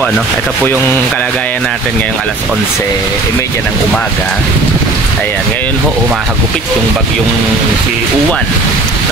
po ano, ito po yung kalagayan natin ngayong alas 11:30 ng umaga. Ayan, ngayon ho umahagupit yung bagyong si Uwan,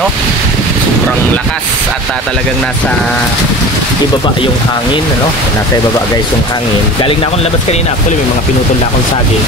no? Sobrang lakas at talagang nasa ibaba yung hangin, ano? Nasa ibaba guys yung hangin. Galing na akong labas kanina, actually may mga pinutol na akong saging.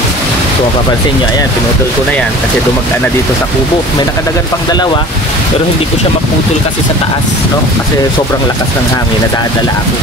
So mapapansin nyo, ayan, pinutol ko na yan kasi dumagaan na dito sa kubo. May nakadagan pang dalawa, pero hindi ko siya maputol kasi sa taas, no? Kasi sobrang lakas ng hangin, nadadala ako.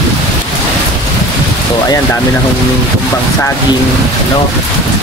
So ayan, dami na hong tumbang saging, no?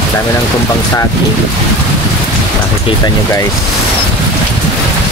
Dami ng tumbang saging. Nakikita nyo guys,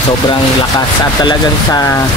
sobrang lakas at talagang sa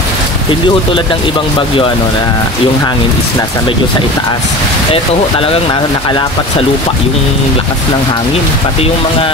hindi ho tulad ng ibang bagyo ano na yung hangin is nasa medyo sa itaas. Ito ho talagang nakalapat sa lupa yung lakas ng hangin, pati yung mga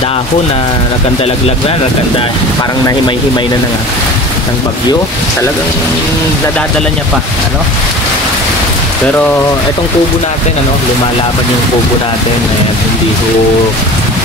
dahon na nagkandalaglag na, nagkanda parang nahimay-himay na ng bagyo. Talagang dadadala niya pa, ano? Pero itong kubo natin, ano, lumalaban yung kubo natin, hindi ho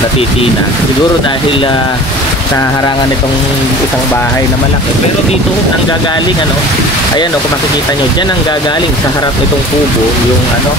natitina. Siguro dahil naharangan itong isang bahay na malaki. Pero dito ang gagaling, ano, ayan o, kung makikita nyo, dyan ang gagaling sa harap nitong kubo, yung ano,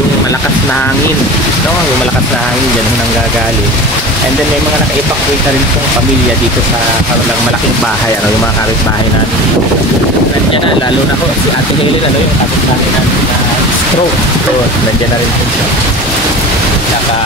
yung malakas na hangin, no? Yung malakas na hangin, dyan ang gagaling. And then may mga naka-evacuate na rin pong pamilya dito sa malaking bahay, ano, yung mga kapitbahay natin. Nandiyan na, lalo na ho, si Ate Helen, ano, yung kapitbahay natin na stroke. So, nandiyan na rin po siya. Saka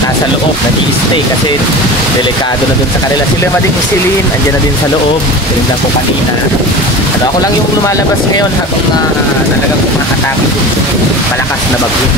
nasa loob, nag-i-stay kasi delikado na dun sa kanila. Sila mading Celine, andyan na din sa loob. Tingnan po kanina. Ano, ako lang yung lumalabas ngayon habang talagang kumakatakot yung malakas na bagyo.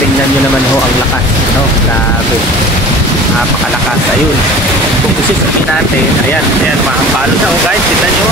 Tingnan nyo naman ho ang lakas, no? Grabe. Napakalakas. Ayun. Kung isusukin natin, ayan, makapalo na. Oh guys, tingnan nyo.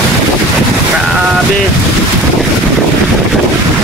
Grabe.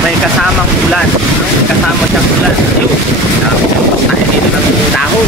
May kasamang ulan, no? May kasama siyang ulan. Ayun. Tapos tayo dito ng dahon.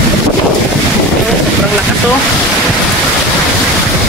Sobrang lakas, oh.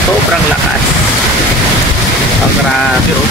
Sobrang lakas. Ang grabe, oh.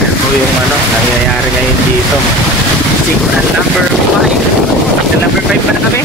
Ito yung ano, nangyayari ngayon dito. Signal number 5. Signal number 5 pa na kami.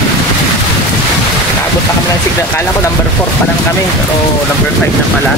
Nakabot pa kami ng signal. Kala ko number 4 pa lang kami, pero number 5 na pala.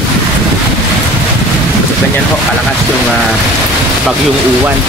So ganyan ho, kalakas yung bagyong Uwan.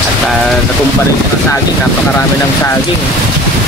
At natumpa rin mga saging, napakarami ng saging.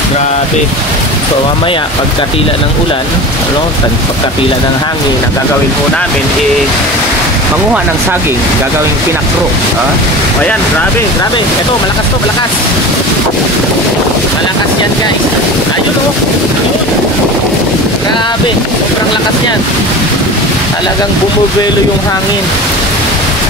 Grabe. So mamaya pagkatila ng ulan, ano, pagkatila ng hangin, ang gagawin po namin manguha ng saging, gagawing pinakro. Ayan, grabe. Ito, malakas to, malakas. Malakas yan guys. Ayun o. Ayun. Grabe, sobrang lakas yan. Talagang bumubelo yung hangin.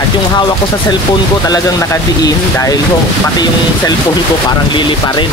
At yung hawak ko sa cellphone ko talagang nakadiin dahil pati yung cellphone ko parang lilipa rin.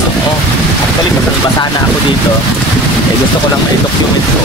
Oo. Actually, basang-basa na ako dito. Gusto ko lang ma-document ko.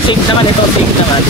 Safe naman ito, safe naman.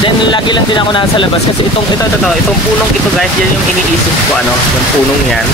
Then lagi lang din ako nasa labas kasi itong punong ito guys, yan yung iniisip ko, ano, yung punong yan.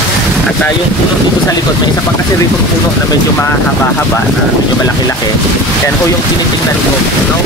At yung punong dito sa likod, may isa pa kasi rito puno na medyo mahaba-haba, na medyo malaki-laki. Yan ko yung tinitingnan ko, no?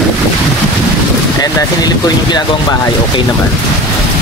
And sinilip ko rin yung ginagawang bahay, okay naman.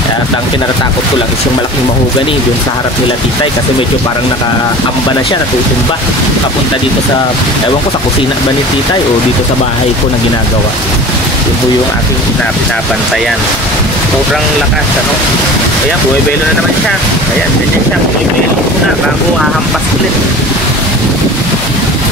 At ang kinatatakot ko lang is yung malaking mahogani dun sa harap nila Titay kasi medyo parang nakaamba na siya, natutumba. Papunta dito sa, ewan ko sa kusina ba ni Titay o dito sa bahay ko na ginagawa. Yun po yung aking pinabantayan. Sobrang lakas, ano? Ayan, buwebelo na naman siya. Ayan, ganyan siya, buwebelo na bago hahampas ulit.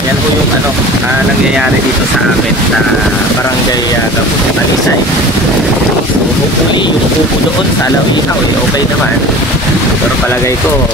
Yan po yung ano, nangyayari dito sa amin sa barangay Talisay. So hopefully yung kubo doon sa Lawihaw okay naman. Pero palagay ko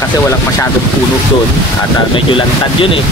kasi walang masyadong puno doon at medyo lantad yun eh.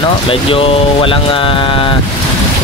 Ano, medyo walang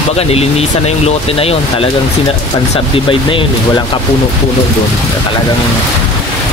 kumbaga nilinisan na yung lote na yun. Talagang pan-subdivide na yun eh. Walang kapuno-puno doon. Talagang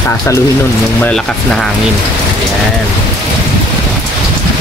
sasaluhin nun yung malakas na hangin. Ayan.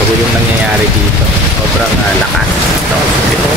So yung nangyayari dito, sobrang lakas, no? Ito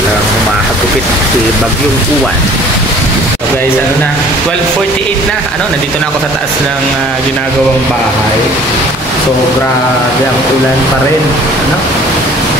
talagang humahagupit si bagyong Uwan. So guys, ano na, 12:48 na, ano, nandito na ako sa taas ng ginagawang bahay. So grabe ang ulan pa rin, ano?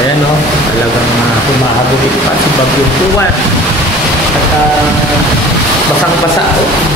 Ayan, no, talagang humahagupit pa si bagyong Uwan. At basang-basa,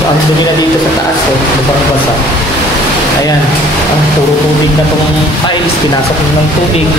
ang dumi na dito sa taas, basang-basa. Ayan, puro tubig na itong tiles, pinasok ng tubig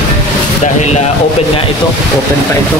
dahil open nga ito, open pa ito.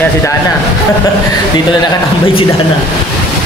Kaya si Dana dito na nakatambay si Dana.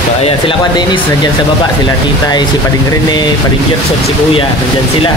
So ayan, sila Juan Dennis nandyan sa baba, sila Titay, si Pading Rene, Pading Gerson, si Kuya, nandyan sila.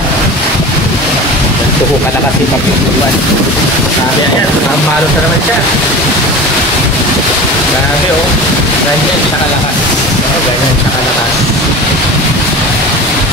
Tuho ka na kasi pag-tukuan. Sabi ayan, mahalo na naman siya. Grabe oh, ganyan siya kalakas. Oh, ganyan siya kalakas.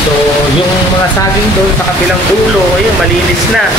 So yung mga saging doon sa kabilang dulo, ayun, malinis na.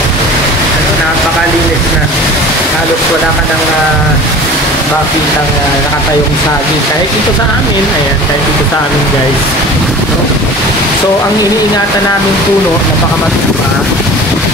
Ano, napakalinis na. Halos wala ka nang makitang nakatayong saging. Kahit dito sa amin, ayan, kahit dito sa amin guys. So ang iniingatan namin puno, napakamatuma.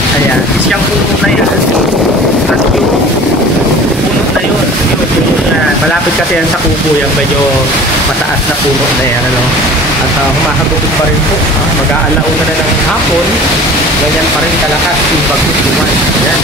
Ayan, siyang puno na yan. At yung puno na yun, malapit kasi yan sa kubo, yung medyo mataas na puno na yan, ano. At humahagupit pa rin po, mag-aalauna na ng hapon, ganyan pa rin kalakas yung pagkutuman. Ayan,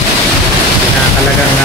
talagang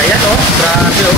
ayan o, grabe o.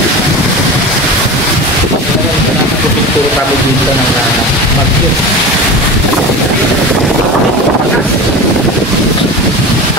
Talagang nakagupit po kami dito ng mag-yun.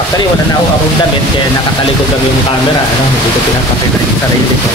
Actually, wala na akong damit kaya nakatalikod kami yung camera, ano? Hindi ko pinapakita yung sarili ko.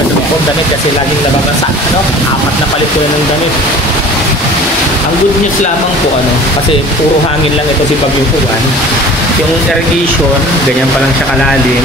Nasulit ko damit kasi laging nababasa, ano? 4 na palit ko yun ng damit. Ang good news lamang po, ano? Kasi puro hangin lang ito si Bagyong Juan. Yung irrigation, ganyan pa lang siya kalalim.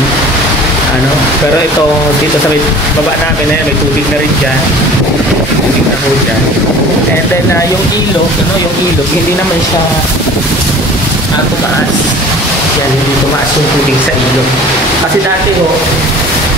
Ano? Pero ito, dito sa baba namin, may tubig na rin dyan. Tubig na po dyan. And then, yung ilog, ano? Yung ilog, hindi naman siya tumaas. Yan, hindi tumaas yung tubig sa ilog. Kasi dati ho,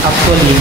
actually,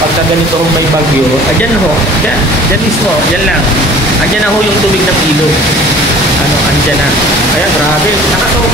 pagka ganito ho may bagyo, dyan ho, dyan mismo, dyan lang. Andyan na ho yung tubig ng ilog. Ano, andyan na. Ayan, grabe. Nakato.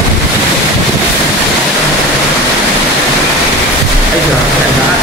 Ay, grabe. Lakas.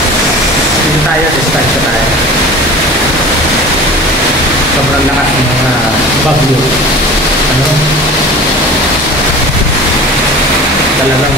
Dito tayo, distansya tayo. Sobrang lakas ng mga bagyo. Ano? Talagang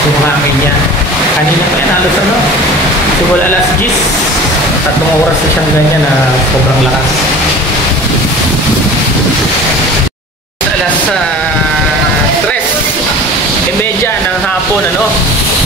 kumangin niya. Kanina pa yan, halos ano? Simula alas 10, 3 oras na siyang ganyan na sobrang lakas. Alas 3:30 ng hapon, ano?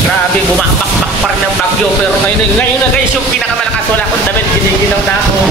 Grabe, bumakpak-pak pa rin ng bagyo. Pero ngayon na guys, yung pinakamalakas, wala akong damit, giniginaw na ako.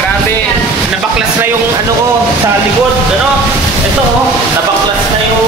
Grabe, nabaklas na yung ano ko sa likod, ano? Ito, nabaklas na yung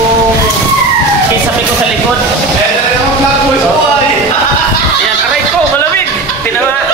kisame ko sa likod. Yan, aray ko, malamig.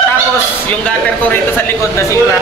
Tapos, yung gutter ko rito sa likod nasira.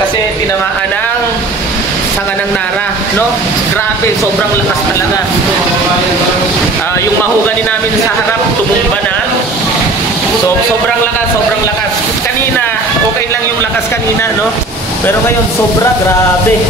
Kasi tinamaan ng sanga ng nara, no? Grabe, sobrang lakas talaga. Yung mahugani namin sa harap, tumumba na. So, sobrang lakas. Kanina, okay lang yung lakas kanina, no? Pero ngayon, sobra, grabe.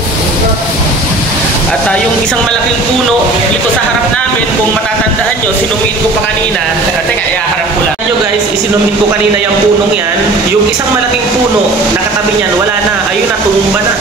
At yung isang malaking puno dito sa harap namin, kung matatandaan nyo, sinumiin ko pa kanina. Teka, iharap ko lang. Nyo guys, isinumiin ko kanina yung punong yan. Yung isang malaking puno, nakatabi niyan, wala na. Ayun na, tumumba na.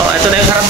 Oh, ito na yung harap.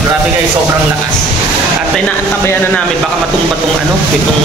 Grabe guys, sobrang lakas. At inaantabayan na namin, baka matumba tong ano, itong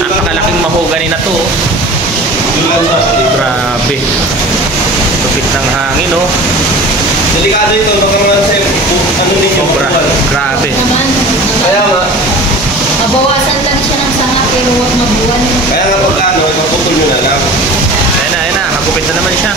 napakalaking mahogani na to. Grabe. Lupit ng hangin, oh. Delikado ito, baka mga ano din yung grabe. Kaya nga, mabawasan lang siya ng sanga pero huwag mabuwan. kaya nga pagkano, maputol nyo na lang. Ayun na, hagupit na naman siya.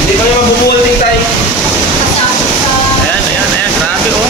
Hindi pa rin mabubuhol din tayo. Kasapit sa... Ayan, grabe oh.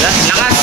Ayan, lakas.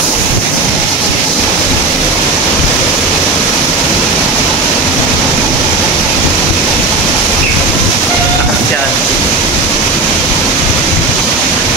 Lakas yan.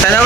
Tanaw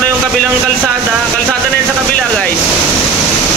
na yung kabilang kalsada. Kalsada na yun sa kabila guys.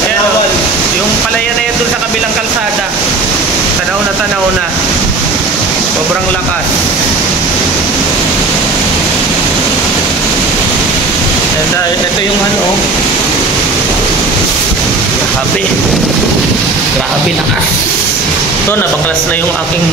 Ayan oh. Yung palaya na yun dun sa kabilang kalsada. Tanaw na. Sobrang lakas. And ito yung ano, grabe lakas. Ito, nabaklas na yung aking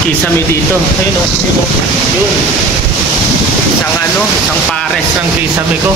kisame dito. Ayun o, yun. Isang pares ng kisame ko.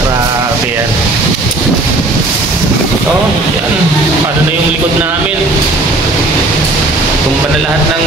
Grabe yan. Oh, yan. Paano na yung likod namin? Tumba na lahat ng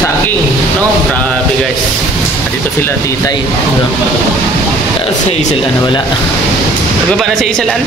saging, no? Grabe guys. Dito sila Titay, no? Si Hazel Ann wala. Magbaba na si Hazel Ann?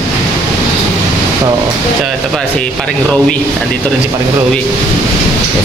Oo. Ito pa, si Paring Rowie. Andito rin si Paring Rowie.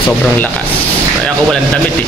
Sobrang lakas. Kaya ako walang damit eh.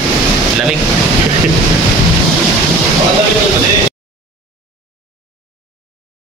Lamig. Mga damit mo,